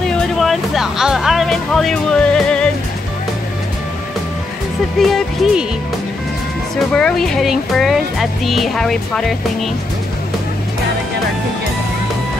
Hollywood once. I'm in Hollywood. It's a VIP. So where are we heading first? At the Harry Potter thingy? Gotta get our ticket.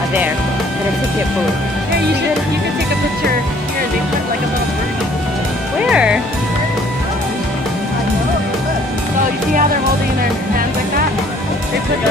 There. At a ticket booth. Here, you can take a picture. Here, they put like a little birdie. Where? So you see how they're holding their hands like that? They put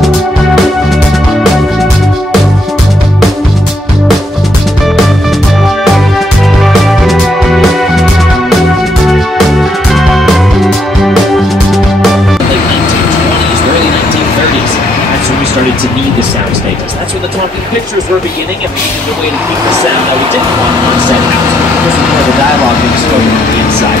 started to need the sound stages. That's when the talking pictures were beginning and we needed a way to keep the sound that we didn't want on set house because we had the dialogue being spoken on the inside.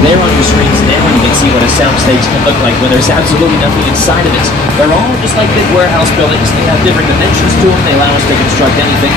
There on your screens now you can see what a sound stage can look like when there's absolutely nothing inside of it. They're all just like big warehouse buildings. They have different dimensions to them. They allow us to construct anything.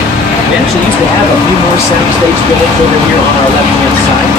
We actually used to have a few more sound stage buildings over here on our left-hand side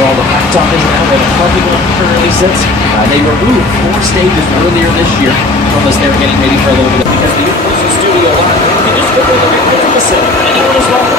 where all the blacktop is now, where the parking lot currently sits. They removed 4 stages earlier this year from us. They were getting ready for a little bit because the Universal Studio Lot, you just go to the Universal facility. Anyone is welcome.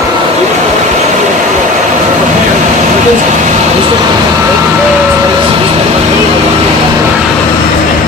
Prepare for Disney.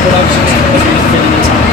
Productions as we fit in the time.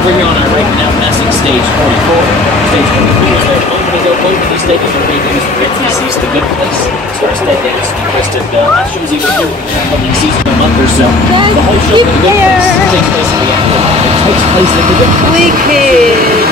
Over here on our right now, passing stage 44. Stage 42 is there. Opening up both of these stages are being used for NBC's The Good Place. Stars Dead Dance, the Kristen that show's even new coming season a month or so. The whole show for The Good Place takes place in the afternoon. It takes place in The Good Place. Wicked.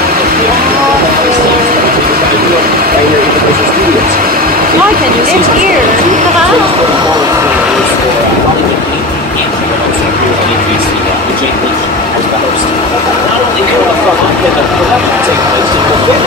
Right here at Universal Studios. I can do it here. Not only here on the front line can the production take place in the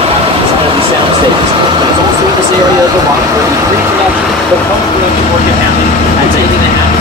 inside of the sound stages, but it's also in this area of the lot where the pre-production, the post-production work can happen. That's anything that happens.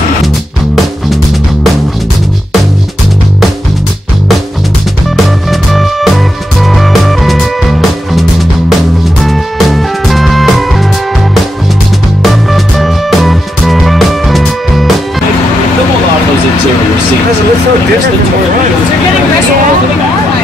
Interior scenes. Because it looks so different from the front. They're getting ready.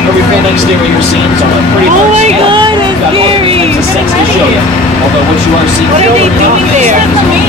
Every film exterior scenes on a pretty Oh large my scale. God, that's Got all scary. kinds of sets to show you. Although what you are seeing What are they doing there?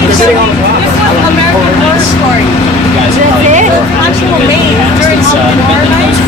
This was American Horror Story. That's it? Actual maze during Halloween Horror Nights.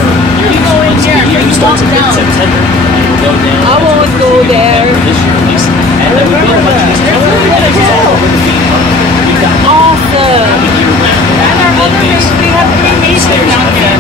You go in here and you walk down. September and you go down. I won't go there. This year at least. And then we build a bunch of these temporary villages all over the theme park. We've got Awesome. year round. And our other maze, we have 3 mazes down here.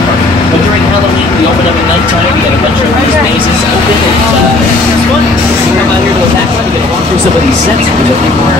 But during Halloween, we open up at nighttime. We get a bunch of these mazes open, and it's fun. We come out here to attack. We get to walk through some of these sets. There's a few more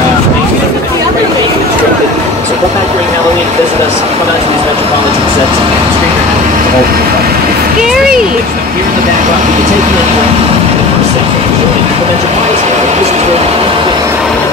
great constructed. So come back during Halloween and visit us. Come out to these Metropolitan sets and scream your happy the whole thing. Scary. Here in the background, we can take you anywhere. The first section is showing the Metropolitan area. This is where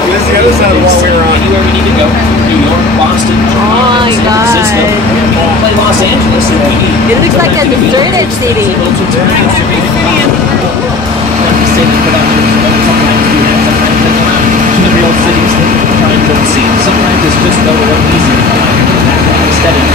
That's the other side of what we were on. anywhere we need to go. New York, Boston, Oh my San Francisco. God. We can play Los Angeles if we need. It looks like a deserted city. To the real cities that we're trying to see. Sometimes it's just a little easy to find aesthetic.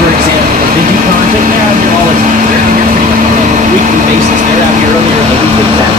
For example, the Digi Project, they're out here all the time. They're out here pretty much on a weekly basis. They're out here earlier in the week than that.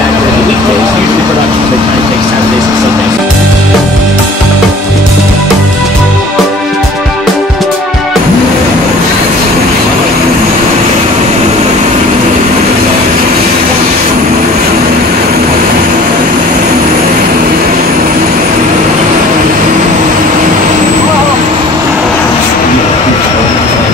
Back here in the weekdays, usually productions, they kind of take Saturdays and Sundays.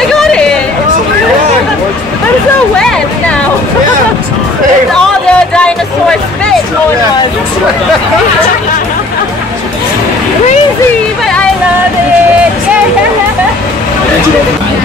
I got it! I'm so wet now. It's all the dinosaur spit going on. Crazy, but I love it.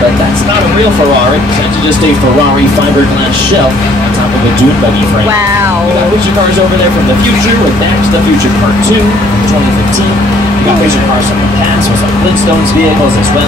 But that's not a real Ferrari. It's actually just a Ferrari fiberglass shell on top of a dune buggy frame. Wow. We got picture cars over there from the future with Back to the Future Part 2, 2015. We got picture cars from the past with some Flintstones vehicles as well.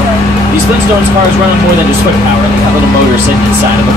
These Flintstones cars run on more than just foot power. They got little motors sitting inside of them.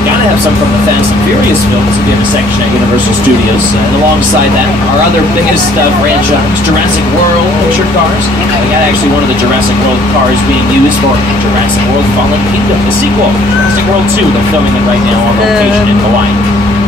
You gotta have some from the Fast and Furious films if you have a section at Universal Studios. And alongside that, our other biggest franchise, Jurassic World picture cars. We got actually one of the Jurassic World cars being used for Jurassic World Fallen Kingdom, the sequel. Jurassic World 2, they're filming it right now on location in Hawaii.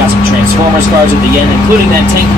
Got some Transformers cars at the end, including that tank.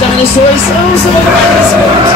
Dinosaurs, oh, some of the dinosaurs.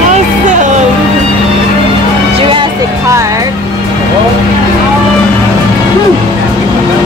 Awesome. Jurassic Park.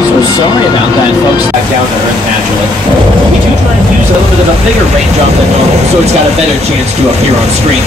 So sorry about that, folks. Back down there naturally. We do try and use a little bit of a bigger raindrop than normal, so it's got a better chance to appear on screen.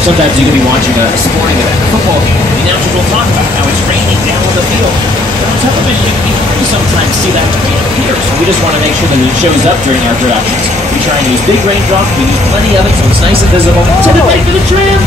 Sometimes you can be watching a sporting event, a football game. The announcers will talk about how it's raining down on the field. On television, you sometimes see that rain appear, so we just want to make sure that it shows up during our productions. We try and use big raindrops, we use plenty of it, so it's nice and visible. To the right to the tram!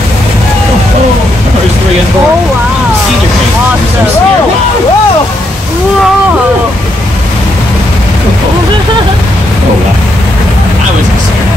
Cars 3 and 4. Oh, wow. Senior face. Awesome. So scared. Whoa! Whoa! Oh, wow. I wasn't scared.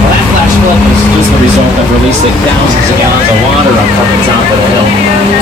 Well, that flash flood was just the result of releasing thousands of gallons of water up from the top of the hill.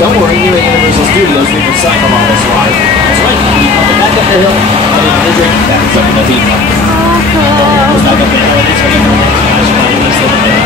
Don't worry, here at Universal Studios, we recycle all this water. That's right, we pump it back up the hill, put it in the drinking fountains up in the theme park. Goes back up the hill, and it's going to go back to Cash Money, let's live it.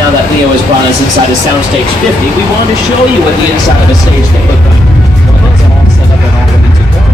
Now that Leo has brought us inside of Soundstage 50, we wanted to show you what the inside of a stage can look like. Well, it's all set up and all ready to go.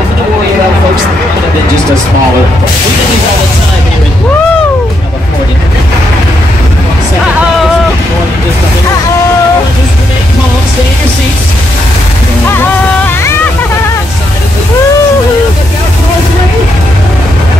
Nothing to worry about, folks. It might have been just a smaller. We do these all the time here in California. Just remain calm, stay in your seats.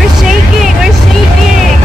We're shaking, we're shaking.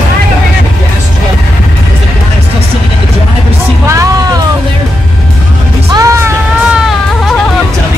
Gas truck. There's a guy still sitting in the driver's seat. Wow. There.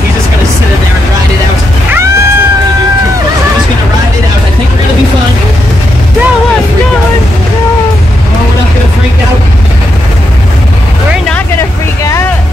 He's just gonna sit in there and ride it out. We're just gonna ride it out. I think we're gonna be fine. No. Oh, we're not gonna freak out. We're not gonna freak out.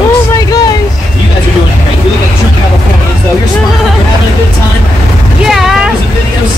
Oh my gosh. You guys are doing great. You look like true Californians, though. You're smiling. You're having a good time. Yeah. Photos and videos.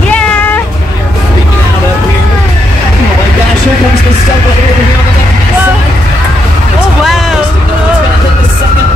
Yeah. We're freaking out up here. Oh my gosh, here comes the subway over here on the left-hand side. Oh wow. It's gonna take a second.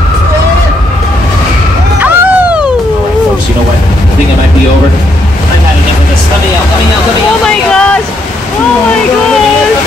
Oh. Folks, you know what? I think it might be over. I've had enough of this. Let me out. Oh my gosh. Oh my gosh.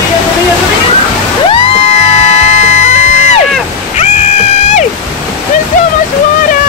There's so much water!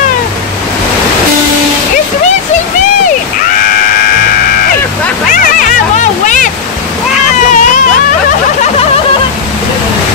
It's reaching me! I'm all wet! I'm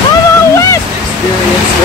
all wet! Experience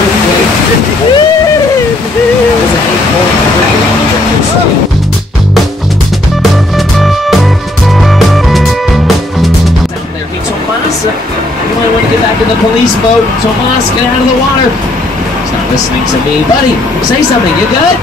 down there, be Tomas. You might want to get back in the police boat. Tomas, get out of the water. He's not listening to me. Buddy, say something. You good?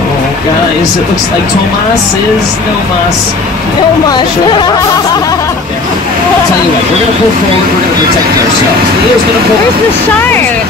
Oh, guys, it looks like Tomas is no mas. No much. I'll tell you what, we're going to pull forward. We're going to protect ourselves. Leo's going to pull. Where's the shark?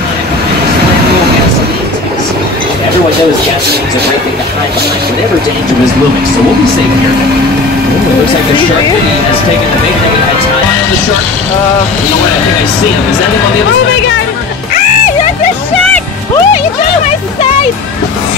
Everyone knows gasoline's a great thing to hide behind whatever danger is looming, so we'll be safe here. It looks like the shark has taken the bait that we had time on the shark. You know what? I think I see him. Is that him on the other side? Oh my god! Ah! That's a shark! Oh, it's on my side!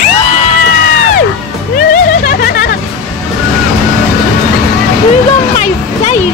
Ah! He's on my side!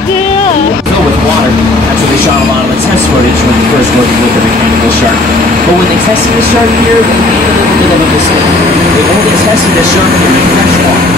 water. That's where they shot a lot of the test footage when they first working with the mechanical shark. But when they tested the shark here, they made a little bit of a mistake. They only tested the shark here in fresh water.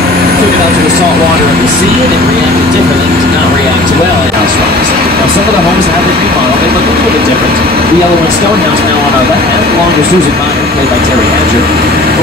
Took it out to the salt water of the sea and it reacted differently. It did not react well in house rocks. Now some of the homes have been remodeled. They look a little bit different. The yellow and stone house now on our left hand belongs to Susan Meyer, played by Terry Hatcher.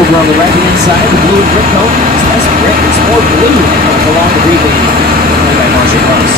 Over on the right-hand side, the blue and brick home is less brick, it's more blue, and it belongs to Green Lady, played by Marcia Cross.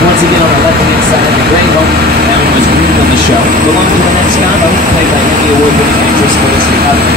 Once again on the left-hand side, the gray home, that one was green on the show, belongs to the next Scotto, played by Emmy Award-winning actress Melissa Cutler.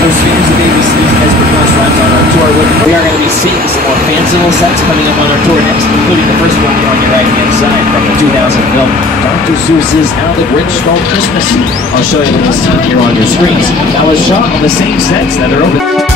Those fans of ABC's Esper restaurants on our tour with we are going to be seeing some more fanciful sets coming up on our tour next, including the first one here on your right-hand side from the 2000 film Dr. Seuss's How the Grinch Stole Christmas. I'll show you a little scene here on your screens. That was shot on the same sets that are over there.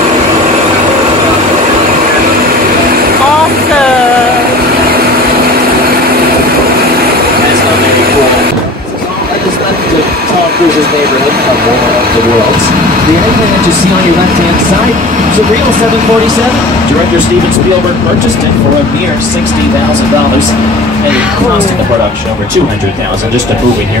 Cruise's neighborhood of one of the world's. The airplane that you see on your left-hand side is a real 747. Director Steven Spielberg purchased it for a mere $60,000, and it costing the production over $200,000 just to move in here.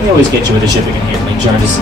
We always get you with the shipping and handling charges.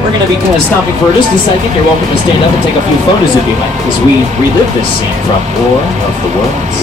We're going to be stopping for just a second. You're welcome to stand up and take a few photos if you like, as we relive this scene from War of the Worlds.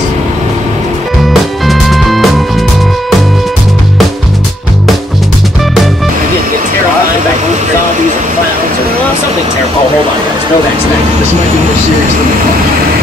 Back with zombies and clowns or something terrible. Oh, hold on, guys. No thanks, back. This might be more serious than the fun.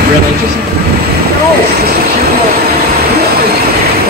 Really? No!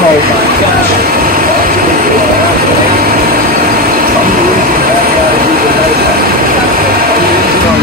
Oh my gosh.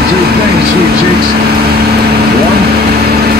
Two things, sweet cheeks. One,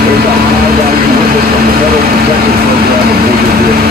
there's a high value witness from the Federal Protection Program of Motor Vehicle.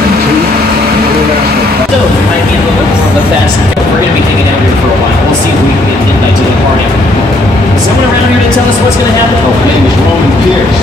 And two, international. So, I mean, a little bit more of a fast. We're going to be hanging out here for a while. We'll see if we can get midnight to the party. Someone around here to tell us what's going to happen? Oh, my name is Roman Pierce.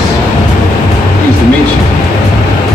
Pleased to meet you.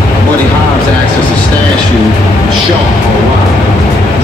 My buddy Hobbs asked us to stash you Shaw for a while.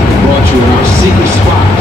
We brought you in our secret spot.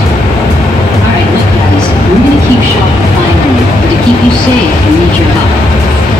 Alright, look guys, we're gonna keep Shaw from finding you, but to keep you safe, we need your help.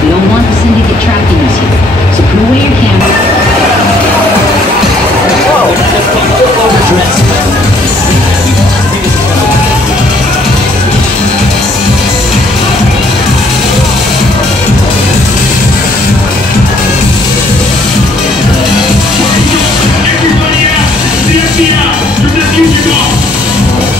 We don't want the syndicate tracking us here, so put away your camera. Whoa, just a little overdressed.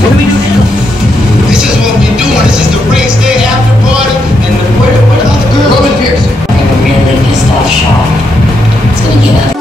What do we do now? This is what we do. This is the race day after party, and where the other girl? Roman Pierce. They were really pissed off Shaw. It's gonna get us.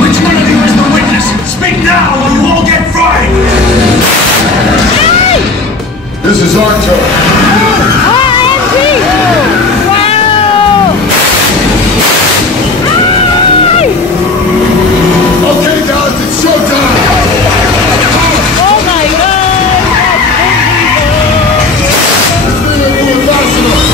Which one of you is the witness?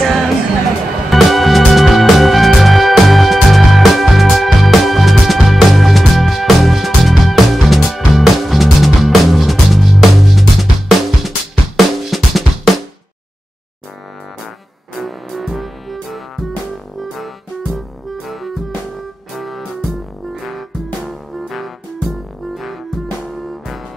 welcome.